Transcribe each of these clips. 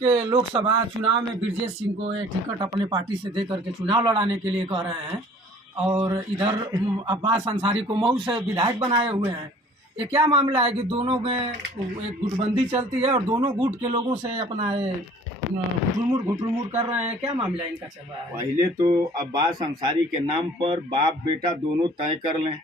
के लोकसभा चुनाव में ब्रजेश सिंह को ये टिकट अपने पार्टी से दे करके चुनाव लड़ाने के लिए कह रहे हैं और इधर अब्बास अंसारी को मऊ से विधायक बनाए हुए हैं। ये क्या मामला है कि दोनों में एक गुटबंदी चलती है और दोनों गुट के लोगों से अपना घुटुरमुर कर रहे हैं? क्या मामला इनका चल रहा है? पहले तो अब्बास अंसारी के नाम पर बाप बेटा दोनों तय कर लें।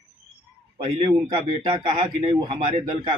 पहले उनका बेटा कहा कि नहीं वो हमारे दल का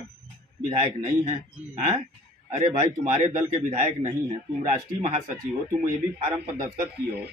विधायक नहीं है। हैं? अरे भाई तुम्हारे दल के विधायक नहीं है, तुम राष्ट्रीय महासचिव हो, तुम ये भी फार्म पर दस्तखत किए हो।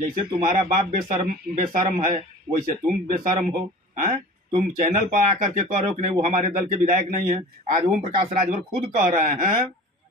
जैसे तुम्हारा बाप बेशर्म है वैसे तुम बेशर्म हो। हैं? तुम चैनल पर आकर के कह रहे हो कि नहीं वो हमारे दल के विधायक नहीं है। आज ओम प्रकाश राजभर खुद कह रहे हैं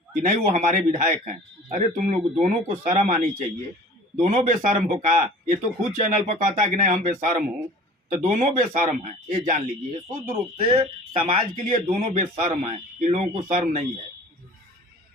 कि नहीं वो हमारे विधायक हैं। अरे तुम लोग दोनों को शर्म आनी चाहिए। दोनों बेशर्म हो का? ये तो खुद चैनल पर कहता कि नहीं हम बेशर्म हूँ, तो दोनों बेशर्म हैं, ये जान लीजिए। शुद्ध रूप से समाज के लिए दोनों बेशर्म हैं, इन लोगों को शर्म नहीं है।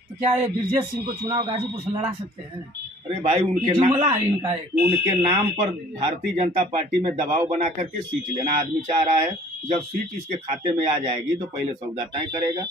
तो क्या ये ब्रजेश सिंह को चुनाव गाजीपुर से लड़ा सकते हैं? अरे भाई उनके नाम पर भारतीय जनता पार्टी में दबाव बना करके सीट लेना आदमी चाह रहा है। जब सीट इसके खाते में आ जाएगी तो पहले सौदा तय करेगा,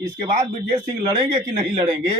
इसके बाद ब्रजेश सिंह लड़ेंगे कि नहीं लड़ेंगे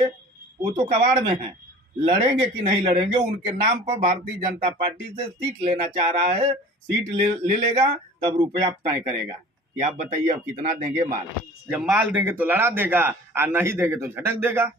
वो तो कबाड़ में है। लड़ेंगे कि नहीं लड़ेंगे, उनके नाम पर भारतीय जनता पार्टी से सीट लेना चाह रहा है। सीट ले लेगा तब रुपया तय करेगा कि आप बताइए अब कितना देंगे माल। जब माल देंगे तो लड़ा देगा और नहीं देंगे तो झटक देगा।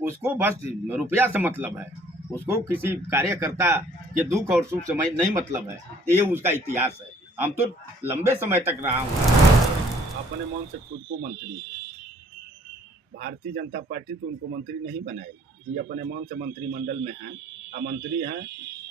उसको बस रुपया से मतलब है, उसको किसी कार्यकर्ता के दुख और सुख से नहीं मतलब है। ये उसका इतिहास है। हम तो लंबे समय तक रहा हूँ अपने मन से खुद को मंत्री। भारतीय जनता पार्टी तो उनको मंत्री नहीं बनाएगी। ये अपने मन से मंत्रिमंडल में हैं, मंत्री हैं,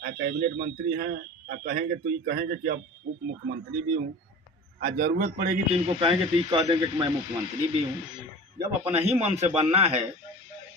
कैबिनेट मंत्री हैं। कहेंगे तो ये कहेंगे कि अब उप मुख्यमंत्री भी हूँ। आज जरूरत पड़ेगी तो इनको कहेंगे तो ये कह देंगे कि मैं मुख्यमंत्री भी हूँ। जब अपना ही मन से बनना है।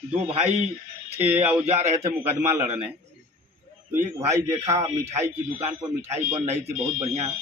दो भाई थे और जा रहे थे मुकदमा लड़ने, तो एक भाई देखा मिठाई की दुकान पर मिठाई बन रही थी, बहुत बढ़िया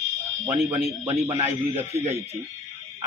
बनी बनाई हुई रखी गई थी।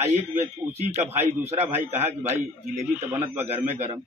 एक उसी का भाई दूसरा भाई कहा कि भाई जिलेबी तो बनत बा गर्मे गरम,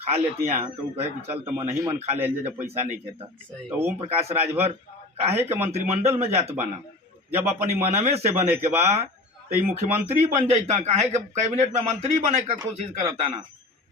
खा लेती हैं। तो वो कहे कि चल तो मन ही मन खा ले जब पैसा नहीं खेता। तो ओम प्रकाश राजभर काहे के मंत्रिमंडल में जात बना? जब अपनी मनमे से बने के बाद तो ये मुख्यमंत्री बन जाता। काहे के कैबिनेट में मंत्री बने का कोशिश करता ना?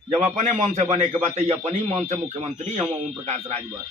जब अपने मन से बने के बाद तो ये अपनी मन से मुख्यमंत्री हम ओम प्रकाश राजभर।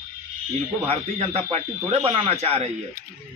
इनको भारतीय जनता पार्टी थोड़े बनाना चाह रही है।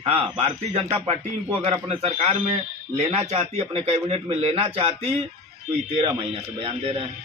हाँ, भारतीय जनता पार्टी इनको अगर अपने सरकार में लेना चाहती, अपने कैबिनेट में लेना चाहती, तो ये 13 महीने से बयान दे रहे हैं।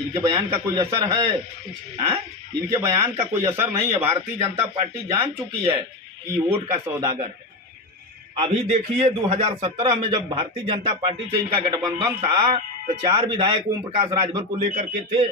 इनके बयान का कोई असर है? इनके बयान का कोई असर नहीं है। भारतीय जनता पार्टी जान चुकी है कि वोट का सौदागर है। अभी देखिए 2017 में जब भारतीय जनता पार्टी से इनका गठबंधन था तो 4 विधायक ओम प्रकाश राजभर को लेकर के थे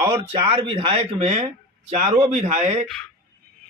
और 4 विधायक में चारों विधायक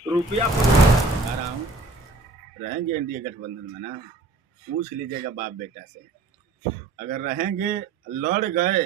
रुपया रहेंगे एनडीए गठबंधन में ना। पूछ लीजिएगा बाप बेटा से, अगर रहेंगे लड़ गए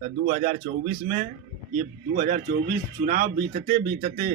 तो 2024 में, ये 2024 चुनाव बीतते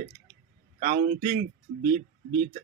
काउंटिंग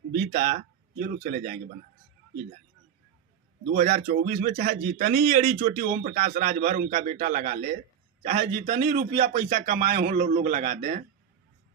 बीता ये लोग चले जाएंगे बनारस। ये जानिए 2024 में चाहे जितनी एड़ी चोटी ओम प्रकाश राजभर उनका बेटा लगा ले, चाहे जितनी रुपया पैसा कमाए हों लोग लगा दें,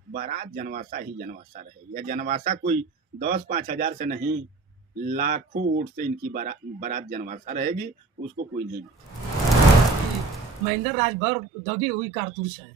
बारात जनवासा ही जनवासा रहेगी। या जनवासा कोई 10-5 हज़ार से नहीं, लाखों वोट से इनकी बारात जनवासा रहेगी। उसको कोई नहीं। महेंद्र राजभर दबी हुई कारतूस है,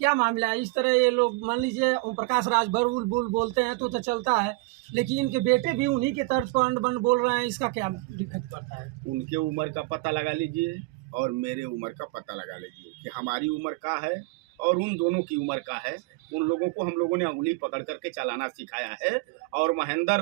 क्या मामला है? इस तरह ये लोग मान लीजिए ओम प्रकाश राजभर उल बोलते हैं तो चलता है, लेकिन इनके बेटे भी उन्हीं के तर्ज पर अन बोल रहे हैं। इसका क्या दिक्कत पड़ता है? उनके उम्र का पता लगा लीजिए और मेरे उम्र का पता लगा लीजिए कि हमारी उम्र का है और उन दोनों की उम्र का है। उन लोगों को हम लोगों ने उंगली पकड़ करके चलाना सिखाया है। और महेंद्र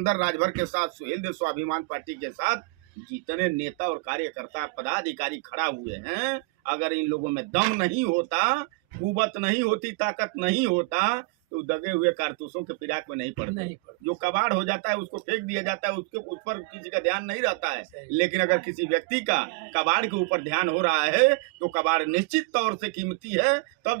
राजभर के साथ सुहेल देव स्वाभिमान पार्टी के साथ जितने नेता और कार्यकर्ता पदाधिकारी खड़ा हुए हैं, अगर इन लोगों में दम नहीं होता, कुवत नहीं होती, ताकत नहीं होता, तो दगे हुए कारतूसों के फिराक में नहीं पड़ते। जो कबाड़ हो जाता है उसको फेंक दिया जाता है, उसके उस पर किसी का ध्यान नहीं रहता है। लेकिन अगर किसी व्यक्ति का कबाड़ के ऊपर ध्यान हो रहा है तो कबाड़ निश्चित तौर से कीमती है। तब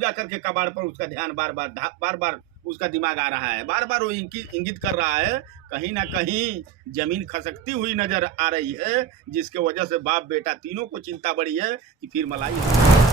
जाकर के कबाड़ पर उसका ध्यान बार बार उसका दिमाग आ रहा है, बार बार वो इंगित कर रहा है। कहीं ना कहीं जमीन खसकती हुई नजर आ रही है, जिसके वजह से बाप बेटा तीनों को चिंता बढ़ी है कि फिर मलाई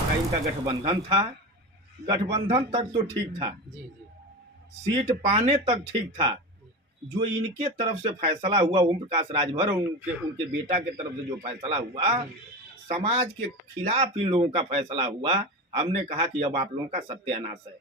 का इनका गठबंधन था। गठबंधन तक तो ठीक था, सीट पाने तक ठीक था। जो इनके तरफ से फैसला हुआ, ओम प्रकाश राजभर और उनके बेटा के तरफ से जो फैसला हुआ, समाज के खिलाफ इन लोगों का फैसला हुआ। हमने कहा कि अब आप लोगों का सत्यानाश है।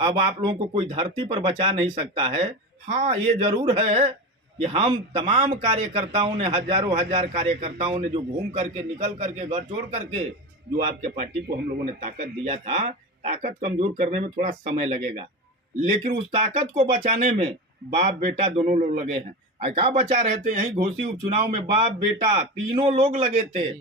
अब आप लोगों को कोई धरती पर बचा नहीं सकता है। हाँ, ये जरूर है कि हम तमाम कार्यकर्ताओं ने, हजारों हजार कार्यकर्ताओं ने जो घूम करके, निकल करके, घर छोड़ करके, जो आपके पार्टी को हम लोगों ने ताकत दिया था, ताकत कमजोर करने में थोड़ा समय लगेगा, लेकिन उस ताकत को बचाने में बाप बेटा दोनों लोग लगे हैं। क्या बचा रहे थे? यही घोसी उपचुनाव में बाप बेटा तीनों लोग लगे थे।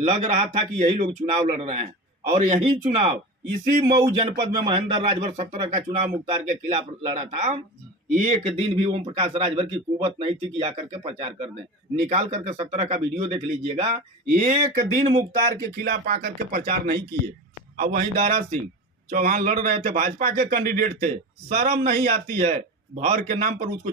लग रहा था कि यही लोग चुनाव लड़ रहे हैं, और यही चुनाव इसी मऊ जनपद में महेंद्र राजभर 17 का चुनाव मुख्तार के खिलाफ लड़ा था। एक दिन भी ओम प्रकाश राजभर की कुवत नहीं थी कि आकर के प्रचार कर दें। निकाल करके 17 का वीडियो देख लीजिएगा, एक दिन मुख्तार के खिलाफ आकर के प्रचार नहीं किए। अब वहीं दारा सिंह चौहान लड़ रहे थे, भाजपा के कैंडिडेट थे। शर्म नहीं आती है? भर के नाम पर उसको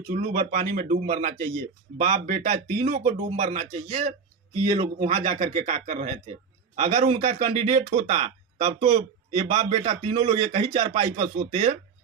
चुल्लू भर पानी में डूब मरना चाहिए। बाप बेटा तीनों को डूब मरना चाहिए कि ये लोग वहां जाकर के क्या कर रहे थे। अगर उनका कैंडिडेट होता तब तो ये बाप बेटा तीनों लोग एक ही चारपाई पर सोते,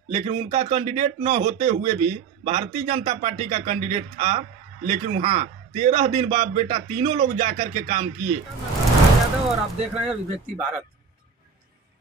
लेकिन उनका कैंडिडेट न होते हुए भी भारतीय जनता पार्टी का कैंडिडेट था, लेकिन वहाँ 13 दिन बाप बेटा तीनों लोग जाकर के काम किए। यादव और आप देख रहे हैं अभिव्यक्ति भारत।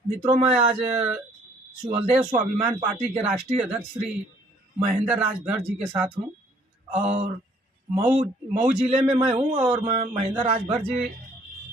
मित्रों, मैं आज सुहलदेव स्वाभिमान पार्टी के राष्ट्रीय अध्यक्ष श्री महेंद्र राजभर जी के साथ हूं, और मऊ जिले में मैं हूं, और महेंद्र राजभर जी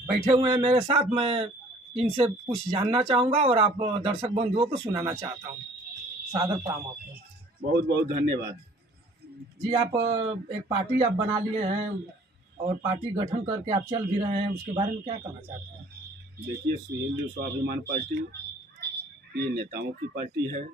बैठे हुए हैं मेरे साथ। मैं इनसे कुछ जानना चाहूँगा और आप दर्शक बंधुओं को सुनाना चाहता हूँ। सादर प्रणाम आपको। बहुत बहुत धन्यवाद जी। आप एक पार्टी आप बना लिए हैं और पार्टी गठन करके आप चल भी रहे हैं, उसके बारे में क्या कहना चाहते हैं? देखिए, सुहेलदेव स्वाभिमान पार्टी ये नेताओं की पार्टी है।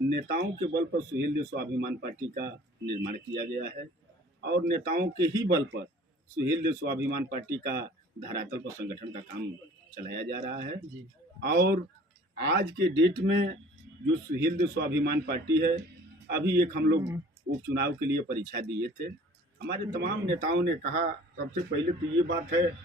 नेताओं के बल पर सुहेलदेव स्वाभिमान पार्टी का निर्माण किया गया है, और नेताओं के ही बल पर सुहेलदेव स्वाभिमान पार्टी का धरातल पर संगठन का काम चलाया जा रहा है जी। और आज के डेट में जो सुहेलदेव स्वाभिमान पार्टी है, अभी एक हम लोग उपचुनाव के लिए परीक्षा दिए थे। हमारे तमाम नेताओं ने कहा, सबसे पहले तो ये बात है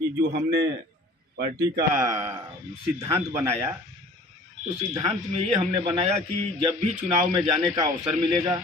कि जो हमने पार्टी का सिद्धांत बनाया, तो सिद्धांत में ये हमने बनाया कि जब भी चुनाव में जाने का अवसर मिलेगा,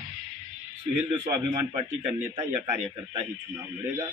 सुहेलदेव स्वाभिमान पार्टी का नेता या कार्यकर्ता ही चुनाव लड़ेगा।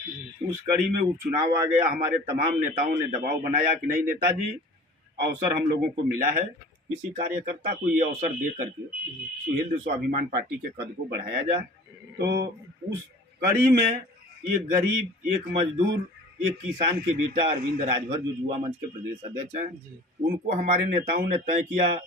उस कड़ी में उपचुनाव आ गया। हमारे तमाम नेताओं ने दबाव बनाया कि नहीं नेताजी, अवसर हम लोगों को मिला है, किसी कार्यकर्ता को ये अवसर दे करके सुहेलदेव स्वाभिमान पार्टी के कद को बढ़ाया जाए। तो उस कड़ी में एक गरीब, एक मजदूर, एक किसान के बेटा अरविंद राजभर, जो युवा मंच के प्रदेश अध्यक्ष हैं, उनको हमारे नेताओं ने तय किया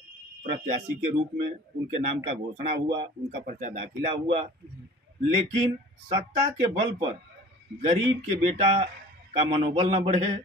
प्रत्याशी के रूप में। उनके नाम का घोषणा हुआ, उनका पर्चा दाखिला हुआ, लेकिन सत्ता के बल पर गरीब के बेटा का मनोबल न बढ़े,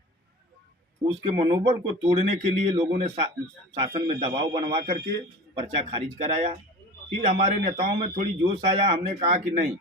उसके मनोबल को तोड़ने के लिए लोगों ने शासन में दबाव बनवा करके पर्चा खारिज कराया। फिर हमारे नेताओं में थोड़ी जोश आया। हमने कहा कि नहीं,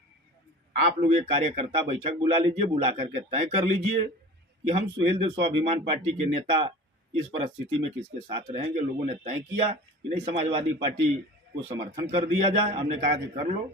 आप लोग एक कार्यकर्ता बैठक बुला लीजिए, बुला करके तय कर लीजिए कि हम सुहेलदेव स्वाभिमान पार्टी के नेता इस परिस्थिति में किसके साथ रहेंगे। लोगों ने तय किया कि नहीं, समाजवादी पार्टी को समर्थन कर दिया जाए। हमने कहा कि कर लो,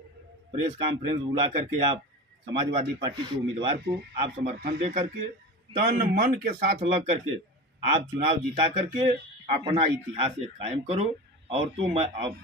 प्रेस कॉन्फ्रेंस बुला करके आप समाजवादी पार्टी के उम्मीदवार को आप समर्थन दे करके, तन मन के साथ लग करके आप चुनाव जीता करके अपना इतिहास एक कायम करो। और तो मैं अब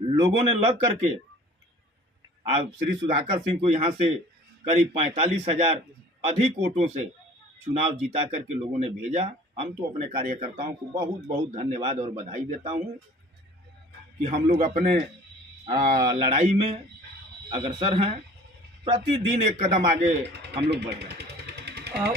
लोगों ने लग करके आप श्री सुधाकर सिंह को यहाँ से करीब 45,000 अधिक वोटों से चुनाव जीता करके लोगों ने भेजा। हम तो अपने कार्यकर्ताओं को बहुत बहुत धन्यवाद और बधाई देता हूँ कि हम लोग अपने लड़ाई में अग्रसर हैं। प्रतिदिन एक कदम आगे हम लोग बढ़ रहे हैं।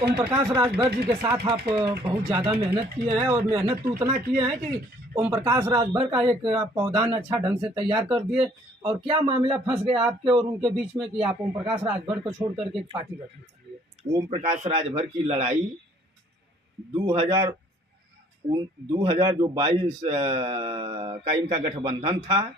ओम प्रकाश राजभर जी के साथ आप बहुत ज़्यादा मेहनत किए हैं, और मेहनत तो उतना किए हैं कि ओम प्रकाश राजभर का एक पौधान अच्छा ढंग से तैयार कर दिए। और क्या मामला फंस गया आपके और उनके बीच में कि आप ओम प्रकाश राजभर को छोड़ करके एक पार्टी गठन कर लिए? ओम प्रकाश राजभर की लड़ाई 2022 का इनका गठबंधन था।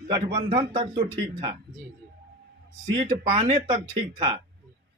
गठबंधन तक तो ठीक था, जी। सीट पाने तक ठीक था।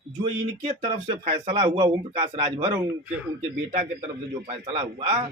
जो इनके तरफ से फैसला हुआ, ओम प्रकाश राजभर और उनके बेटा के तरफ से जो फैसला हुआ,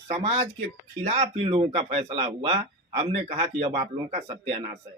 समाज के खिलाफ इन लोगों का फैसला हुआ। हमने कहा कि अब आप लोगों का सत्यानाश है।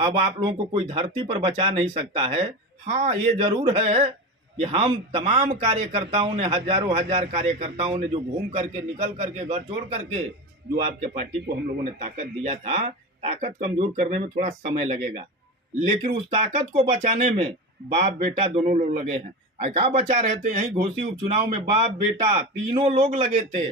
अब आप लोगों को कोई धरती पर बचा नहीं सकता है। हाँ, ये जरूर है कि हम तमाम कार्यकर्ताओं ने, हजारों हजार कार्यकर्ताओं ने जो घूम करके, निकल करके, घर छोड़ करके, जो आपके पार्टी को हम लोगों ने ताकत दिया था, ताकत कमजोर करने में थोड़ा समय लगेगा, लेकिन उस ताकत को बचाने में बाप बेटा दोनों लोग लगे हैं। क्या बचा रहे थे? यही घोसी उपचुनाव में बाप बेटा तीनों लोग लगे थे।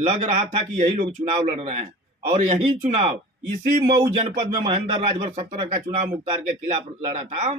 लग रहा था कि यही लोग चुनाव लड़ रहे हैं, और यही चुनाव इसी मऊ जनपद में महेंद्र राजभर 17 का चुनाव मुख्तार के खिलाफ लड़ा था।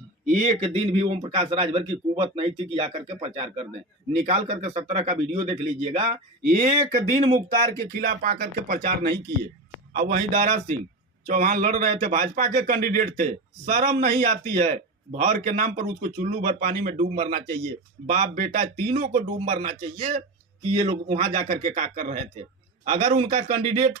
एक दिन भी ओम प्रकाश राजभर की कुवत नहीं थी कि आकर के प्रचार कर दें। निकाल करके 17 का वीडियो देख लीजिएगा, एक दिन मुख्तार के खिलाफ आकर के प्रचार नहीं किए। अब वहीं दारा सिंह चौहान लड़ रहे थे, भाजपा के कैंडिडेट थे। शर्म नहीं आती है? भर के नाम पर उसको चुल्लू भर पानी में डूब मरना चाहिए। बाप बेटा तीनों को डूब मरना चाहिए कि ये लोग वहां जाकर के क्या कर रहे थे। अगर उनका कैंडिडेट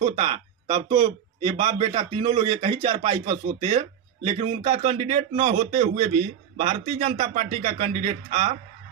होता तब तो ये बाप बेटा तीनों लोग एक ही चारपाई पर सोते, लेकिन उनका कैंडिडेट न होते हुए भी भारतीय जनता पार्टी का कैंडिडेट था,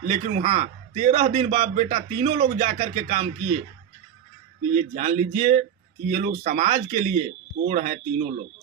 लेकिन वहां 13 दिन बाप बेटा तीनों लोग जाकर के काम किए। तो ये जान लीजिए कि ये लोग समाज के लिए तोड़ हैं तीनों लोग,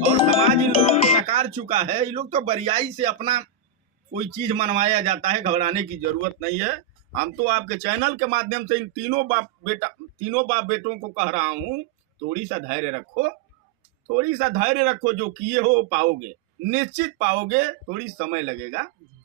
और समाज इन लोगों को नकार चुका है। ये लोग तो बरियाई से अपना कोई चीज मनवाया जाता है, घबराने की जरूरत नहीं है। हम तो आपके चैनल के माध्यम से इन तीनों बाप बेटों को कह रहा हूँ, थोड़ी सा धैर्य रखो, थोड़ी सा धैर्य रखो। जो किए हो पाओगे, निश्चित पाओगे। थोड़ी समय लगेगा,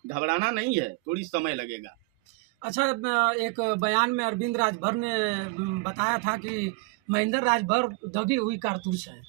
घबराना नहीं है, थोड़ी समय लगेगा। अच्छा, एक बयान में अरविंद राजभर ने बताया था कि महेंद्र राजभर दगी हुई कारतूस है।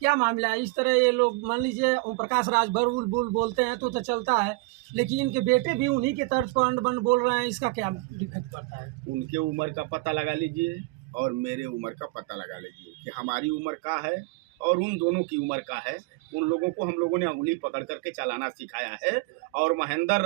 क्या मामला है? इस तरह ये लोग, मान लीजिए ओम प्रकाश राजभर उल बुल बोलते हैं तो चलता है, लेकिन इनके बेटे भी उन्हीं के तर्ज पर अंड बंड बोल रहे हैं। इसका क्या दिक्कत पड़ता है? उनके उम्र का पता लगा लीजिए और मेरे उम्र का पता लगा लीजिए कि हमारी उम्र का है और उन दोनों की उम्र का है। उन लोगों को हम लोगों ने अंगुली पकड़ करके चलाना सिखाया है, और महेंद्र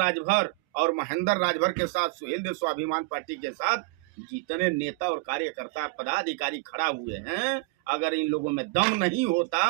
राजभर के साथ सुहेल देव स्वाभिमान पार्टी के साथ जितने नेता और कार्यकर्ता पदाधिकारी खड़ा हुए हैं, अगर इन लोगों में दम नहीं होता,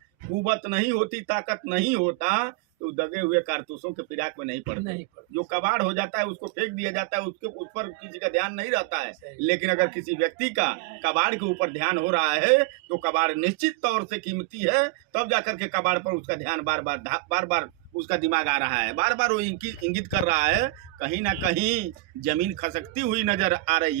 कुवत नहीं होती, ताकत नहीं होता, तो दगे हुए कारतूसों के फिराक में नहीं पड़ते। जो कबाड़ हो जाता है उसको फेंक दिया जाता है, उसके उस पर किसी का ध्यान नहीं रहता है। लेकिन अगर किसी व्यक्ति का कबाड़ के ऊपर ध्यान हो रहा है तो कबाड़ निश्चित तौर से कीमती है। तब जाकर के कबाड़ पर उसका ध्यान बार बार उसका दिमाग आ रहा है, बार बार वो इंगित कर रहा है। कहीं ना कहीं जमीन खसकती हुई नजर आ रही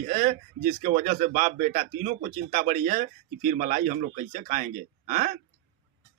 है, जिसके वजह से बाप बेटा तीनों को चिंता बढ़ी है कि फिर मलाई हम लोग कैसे खाएंगे।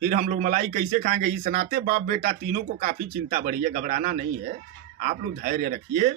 फिर हम लोग मलाई कैसे खाएंगे? इस नाते बाप बेटा तीनों को काफी चिंता बढ़ी है। घबराना नहीं है, आप लोग धैर्य रखिए।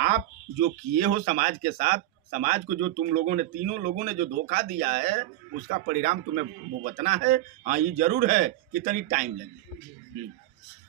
आप जो किए हो समाज के साथ, समाज को जो तुम लोगों ने, तीनों लोगों ने जो धोखा दिया है, उसका परिणाम तुम्हें भुगतना है। हाँ, ये जरूर है कि तनी टाइम लगे।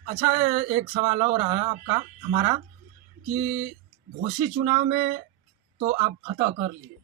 अच्छा, एक सवाल और है आपका हमारा कि घोसी चुनाव में तो आप फतह कर लिए,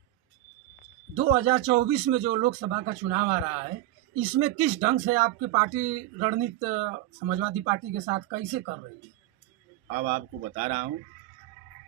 2024 में जो लोकसभा का चुनाव आ रहा है, इसमें किस ढंग से आपकी पार्टी रणनीति समाजवादी पार्टी के साथ कैसे कर रही है? अब आपको बता रहा हूँ,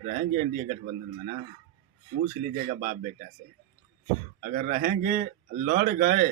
रहेंगे एनडीए गठबंधन में ना, पूछ लीजिएगा बाप बेटा से। अगर रहेंगे, लड़ गए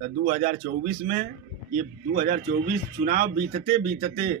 तो 2024 में, ये 2024 चुनाव बीतते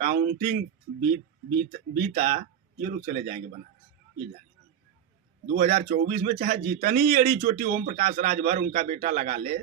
काउंटिंग बीता, ये लोग चले जाएंगे बनारस। ये जाने 2024 में चाहे जितनी एड़ी चोटी ओम प्रकाश राजभर उनका बेटा लगा ले,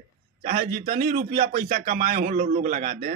चाहे जितनी रुपया पैसा कमाए हों लोग लगा दें,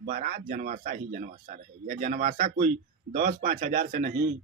बारात जनवासा ही जनवासा रहेगी। या जनवासा कोई 10-5 हजार से नहीं,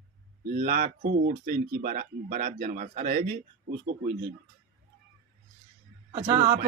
लाखों वोट से इनकी बारात जनवासा रहेगी, उसको कोई नहीं। अच्छा, आप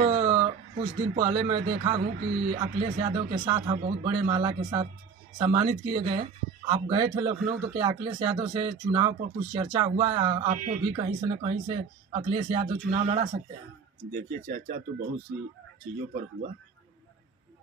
कुछ दिन पहले मैं देखा हूँ कि अखिलेश यादव के साथ आप बहुत बड़े माला के साथ सम्मानित किए गए। आप गए थे लखनऊ, तो क्या अखिलेश यादव से चुनाव पर कुछ चर्चा हुआ? आपको भी कहीं से न कहीं से अखिलेश यादव चुनाव लड़ा सकते हैं? देखिए, चर्चा तो बहुत सी चीज़ों पर हुआ,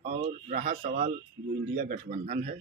और रहा सवाल जो इंडिया गठबंधन है।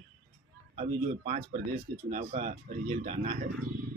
अभी जो 5 प्रदेश के चुनाव का रिजल्ट आना है,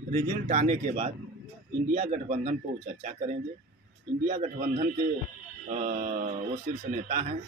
रिजल्ट आने के बाद इंडिया गठबंधन को चर्चा करेंगे। इंडिया गठबंधन के वो शीर्ष नेता हैं,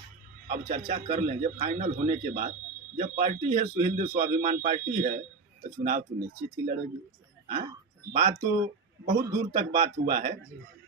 अब चर्चा कर लेंगे। फाइनल होने के बाद जब पार्टी है, सुहेल देव स्वाभिमान पार्टी है, तो चुनाव तो निश्चित ही लड़ेगी। बात तो बहुत दूर तक बात हुआ है,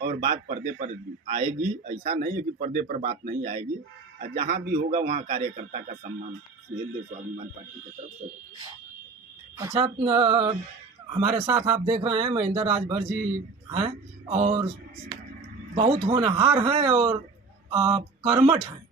और बात पर्दे पर आएगी। ऐसा नहीं है कि पर्दे पर बात नहीं आएगी। जहाँ भी होगा वहाँ कार्यकर्ता का सम्मान सुहेल देव स्वाभिमान पार्टी की तरफ से होगा। अच्छा, हमारे साथ आप देख रहे हैं महेंद्र राजभर जी हैं, और बहुत होनहार हैं और कर्मठ हैं,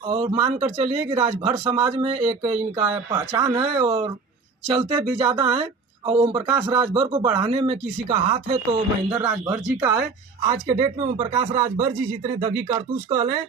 और मानकर चलिए कि राजभर समाज में एक इनका पहचान है, और चलते भी ज़्यादा हैं। और ओम प्रकाश राजभर को बढ़ाने में किसी का हाथ है तो महेंद्र राजभर जी का है। आज के डेट में ओम प्रकाश राजभर जी जितने दगी कारतूस कह लें,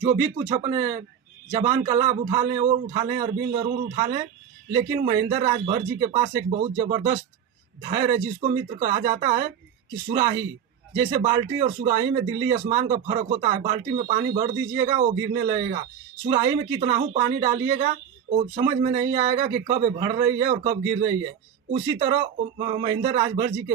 जो भी कुछ अपने जबान का लाभ उठा लें, और उठा लें, अरविंद अरुण उठा लें, लेकिन महेंद्र राजभर जी के पास एक बहुत जबरदस्त धैर्य है, जिसको मित्र कहा जाता है कि सुराही। जैसे बाल्टी और सुराही में दिल्ली आसमान का फर्क होता है। बाल्टी में पानी भर दीजिएगा वो गिरने लगेगा, सुराही में कितना हूँ पानी डालिएगा वो समझ में नहीं आएगा कि कब भर रही है और कब गिर रही है। उसी तरह महेंद्र राजभर जी के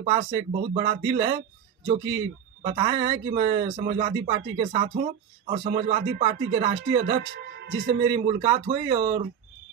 पास एक बहुत बड़ा दिल है, जो कि बताए हैं कि मैं समाजवादी पार्टी के साथ हूँ और समाजवादी पार्टी के राष्ट्रीय अध्यक्ष जिससे मेरी मुलाकात हुई और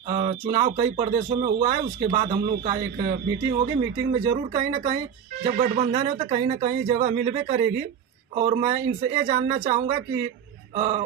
चुनाव कई प्रदेशों में हुआ है। उसके बाद हम लोग का एक मीटिंग होगी। मीटिंग में ज़रूर कहीं ना कहीं जब गठबंधन है तो कहीं ना कहीं जगह मिलबे करेगी। और मैं इनसे ये जानना चाहूँगा कि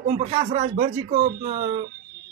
ओम प्रकाश राजभर जी को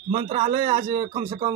मंत्रालय आज कम से कम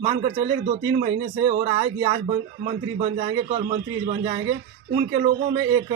मानकर चलिए कि 2-3 महीने से हो रहा है कि आज मंत्री बन जाएंगे, कल मंत्री बन जाएंगे। उनके लोगों में एक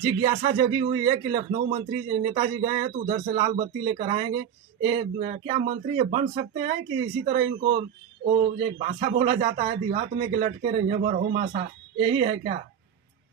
जिज्ञासा जगी हुई है कि लखनऊ मंत्री नेताजी गए हैं तो उधर से लाल बत्ती लेकर आएंगे। क्या मंत्री ये बन सकते हैं कि इसी तरह इनको वो एक भाषा बोला जाता है देहात में कि लटके रहिए बरहो मासा, यही है क्या?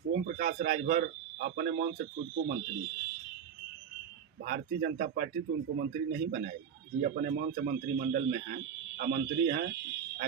ओम प्रकाश राजभर अपने मन से खुद को मंत्री, भारतीय जनता पार्टी तो उनको मंत्री नहीं बनाएगी। ये अपने मन से मंत्रिमंडल में हैं, मंत्री हैं,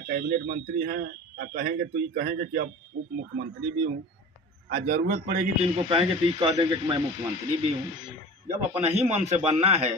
कैबिनेट मंत्री हैं। कहेंगे तो ये कहेंगे कि अब उप मुख्यमंत्री भी हूँ, जरूरत पड़ेगी तो इनको कहेंगे तो ये कह देंगे कि मैं मुख्यमंत्री भी हूँ। जब अपना ही मन से बनना है,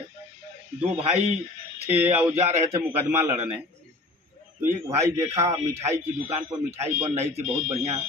दो भाई थे और जा रहे थे मुकदमा लड़ने, तो एक भाई देखा मिठाई की दुकान पर मिठाई बन रही थी, बहुत बढ़िया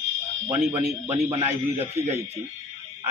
बनी बनाई हुई रखी गई थी।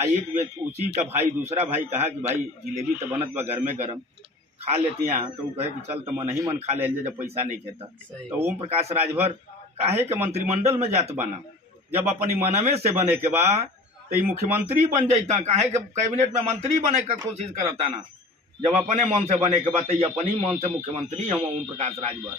एक उसी का भाई दूसरा भाई कहा कि भाई जिलेबी तो बनत बा घर में गरम, खा लेते हैं। तो वो कहे कि चल तो मन ही मन खा ले जब पैसा नहीं खेता। तो ओम प्रकाश राजभर काहे के मंत्रिमंडल में जात बना, जब अपनी मनमे से बने के बाद तो ये मुख्यमंत्री बन जाता। काहे के कैबिनेट में मंत्री बने का कोशिश करता ना, जब अपने मन से बने के बाद तो ये अपनी मन से मुख्यमंत्री हम ओम प्रकाश राजभर।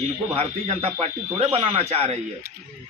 इनको भारतीय जनता पार्टी थोड़े बनाना चाह रही है।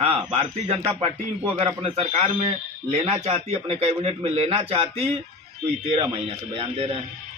हाँ, भारतीय जनता पार्टी इनको अगर अपने सरकार में लेना चाहती, अपने कैबिनेट में लेना चाहती तो ये 13 महीने से बयान दे रहे हैं।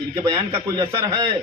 इनके बयान का कोई असर है?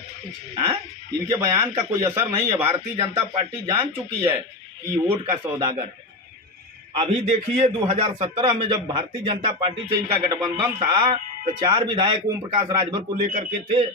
हाँ, इनके बयान का कोई असर नहीं है। भारतीय जनता पार्टी जान चुकी है कि वोट का सौदागर है। अभी देखिए 2017 में जब भारतीय जनता पार्टी से इनका गठबंधन था तो 4 विधायक ओम प्रकाश राजभर को लेकर के थे,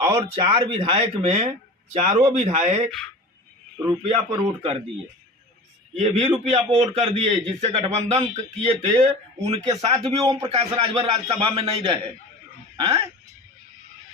और 4 विधायक में चारों विधायक रुपया पर वोट कर दिए। ये भी रुपया पर वोट कर दिए, जिससे गठबंधन किए थे उनके साथ भी ओम प्रकाश राजभर राज्यसभा में नहीं रहे हैं।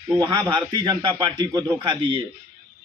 तो वहां भारतीय जनता पार्टी को धोखा दिए।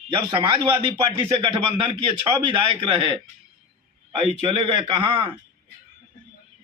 जब समाजवादी पार्टी से गठबंधन किए 6 विधायक रहे, आई चले गए कहाँ?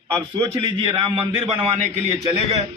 अब सोच लीजिए, राम मंदिर बनवाने के लिए चले गए,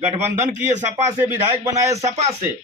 गठबंधन किए सपा से, विधायक बनाए सपा से,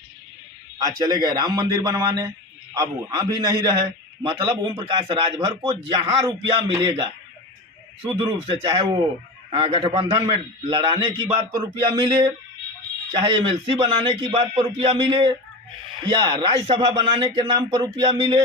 आज चले गए राम मंदिर बनवाने। अब वहां भी नहीं रहे। मतलब ओम प्रकाश राजभर को जहां रुपया मिलेगा शुद्ध रूप से, चाहे वो गठबंधन में लड़ाने की बात पर रुपया मिले, चाहे एमएलसी बनाने की बात पर रुपया मिले, या राज्यसभा बनाने के नाम पर रुपया मिले,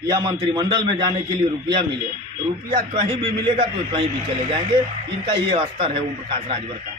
या मंत्रिमंडल में जाने के लिए रुपया मिले, रुपया कहीं भी मिलेगा तो कहीं भी चले जाएंगे। इनका ये स्तर है ओम प्रकाश राजभर का।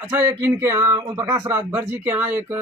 अच्छा, एक इनके यहाँ ओम प्रकाश राजभर जी के यहाँ एक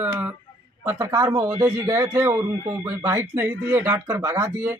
पत्रकार महोदय जी गए थे और उनको बाइट नहीं दिए, डांट कर भगा दिए।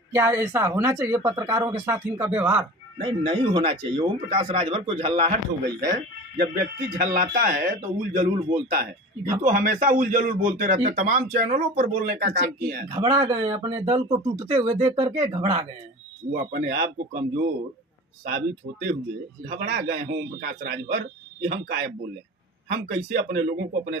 क्या ऐसा होना चाहिए पत्रकारों के साथ इनका व्यवहार? नहीं होना चाहिए। ओम प्रकाश राजभर को झल्लाहट हो गई है। जब व्यक्ति झल्लाता है तो उल जलूल बोलता है। ये तो हमेशा उल जलूल बोलते रहते हैं, तमाम चैनलों पर बोलने का काम किया है। घबरा गए, अपने दल को टूटते हुए देख करके घबरा गए। वो अपने आप को कमजोर साबित होते हुए घबरा गए हैं ओम प्रकाश राजभर कि हम काय बोले, हम कैसे अपने लोगों को अपने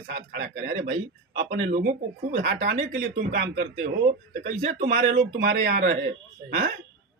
साथ खड़ा करें। अरे भाई, अपने लोगों को खूब हटाने के लिए तुम काम करते हो तो कैसे तुम्हारे लोग तुम्हारे यहाँ रहे हैं?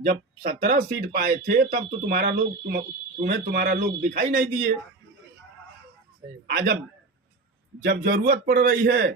जब 17 सीट पाए थे तब तो तुम्हारा लोग तुम्हें तुम्हारा लोग दिखाई नहीं दिए। आज जब जरूरत पड़ रही है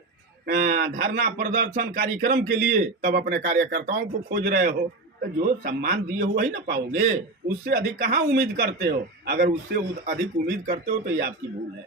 धरना प्रदर्शन कार्यक्रम के लिए, तब अपने कार्यकर्ताओं को खोज रहे हो। तो जो सम्मान दिए हो वही ना पाओगे, उससे अधिक कहाँ उम्मीद करते हो? अगर उससे अधिक उम्मीद करते हो तो ये आपकी भूल है।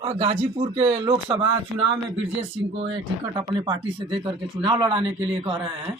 और गाजीपुर के लोकसभा चुनाव में ब्रजेश सिंह को ये टिकट अपने पार्टी से दे करके चुनाव लड़ाने के लिए कह रहे हैं,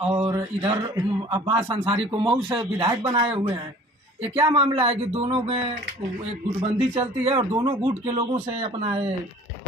और इधर अब्बास अंसारी को मऊ से विधायक बनाए हुए हैं। ये क्या मामला है कि दोनों में एक गुटबंदी चलती है और दोनों गुट के लोगों से अपना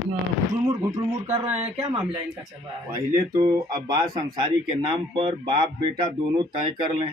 घुटुलमुर कर रहे हैं? क्या मामला इनका चल रहा है? पहले तो अब्बास अंसारी के नाम पर बाप बेटा दोनों तय कर लें।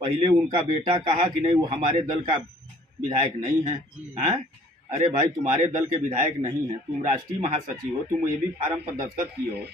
पहले उनका बेटा कहा कि नहीं वो हमारे दल का विधायक नहीं है, अरे भाई, तुम्हारे दल के विधायक नहीं है, तुम राष्ट्रीय महासचिव हो, तुम ये भी फार्म पर दस्तखत किए हो।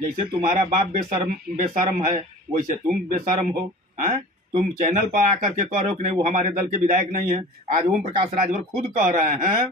जैसे तुम्हारा बाप बेशर्म है, वैसे तुम बेशर्म हो। हैं? तुम चैनल पर आकर के कह रहे हो कि नहीं वो हमारे दल के विधायक नहीं है। आज ओम प्रकाश राजभर खुद कह रहे हैं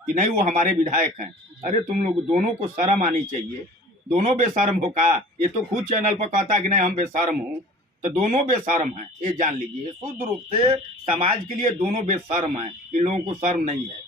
कि नहीं वो हमारे विधायक हैं। अरे तुम लोग दोनों को शर्म आनी चाहिए। दोनों बेशर्म हो का? ये तो खुद चैनल पर कहता है कि नहीं हम बेशर्म हूँ, तो दोनों बेशर्म हैं, ये जान लीजिए। शुद्ध रूप से समाज के लिए दोनों बेशर्म हैं, इन लोगों को शर्म नहीं है।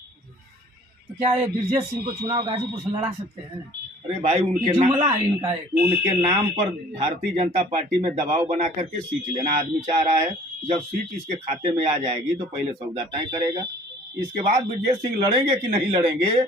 तो क्या ये ब्रजेश सिंह को चुनाव गाजीपुर से लड़ा सकते हैं? अरे भाई, जुमला है इनका एक। उनके नाम पर भारतीय जनता पार्टी में दबाव बना करके सीट लेना आदमी चाह रहा है। जब सीट इसके खाते में आ जाएगी तो पहले सौदा तय करेगा। इसके बाद ब्रजेश सिंह लड़ेंगे कि नहीं लड़ेंगे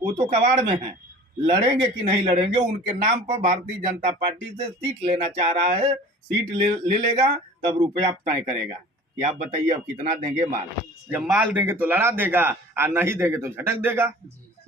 वो तो कबाड़ में है। लड़ेंगे कि नहीं लड़ेंगे, उनके नाम पर भारतीय जनता पार्टी से सीट लेना चाह रहा है। सीट ले लेगा तब रुपया तय करेगा कि आप बताइए अब कितना देंगे माल। जब माल देंगे तो लड़ा देगा, और नहीं देंगे तो झटक देगा।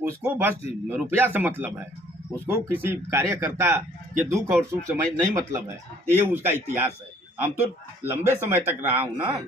उसको बस रुपया से मतलब है, उसको किसी कार्यकर्ता के दुख और सुख से नहीं मतलब है। ये उसका इतिहास है। हम तो लंबे समय तक रहा हूँ ना,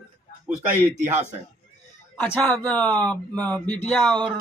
उसका ये इतिहास है। अच्छा, मीडिया और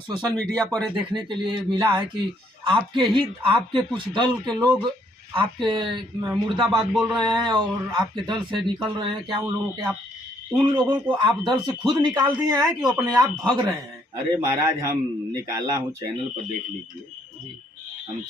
सोशल मीडिया पर ये देखने के लिए मिला है कि आपके कुछ दल के लोग आपके मुर्दाबाद बोल रहे हैं और आपके दल से निकल रहे हैं। क्या उन लोगों को आप दल से खुद निकाल दिए हैं कि वो अपने आप भाग रहे हैं? अरे महाराज, हम निकाला हूँ, चैनल पर देख लीजिए जी। हम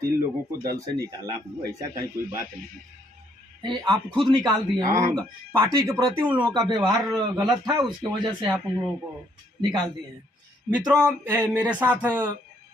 3 लोगों को दल से निकाला हूँ, ऐसा कहीं कोई बात नहीं। आप खुद निकाल दिए हैं? पार्टी के प्रति उन लोगों का व्यवहार गलत था, उसकी वजह से आप उन लोगों को निकाल दिए हैं। मित्रों, मेरे साथ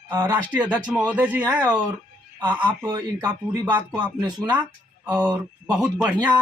राष्ट्रीय अध्यक्ष महोदय जी हैं और आप इनका पूरी बात को आपने सुना और बहुत बढ़िया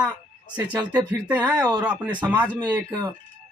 से चलते फिरते हैं और अपने समाज में एक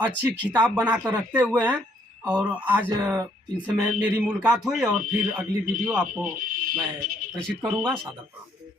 अच्छी खिताब बना कर रखते हुए हैं। और आज इनसे मेरी मुलाकात हुई और फिर अगली वीडियो आपको मैं प्रेषित करूंगा। सादर प्रणाम।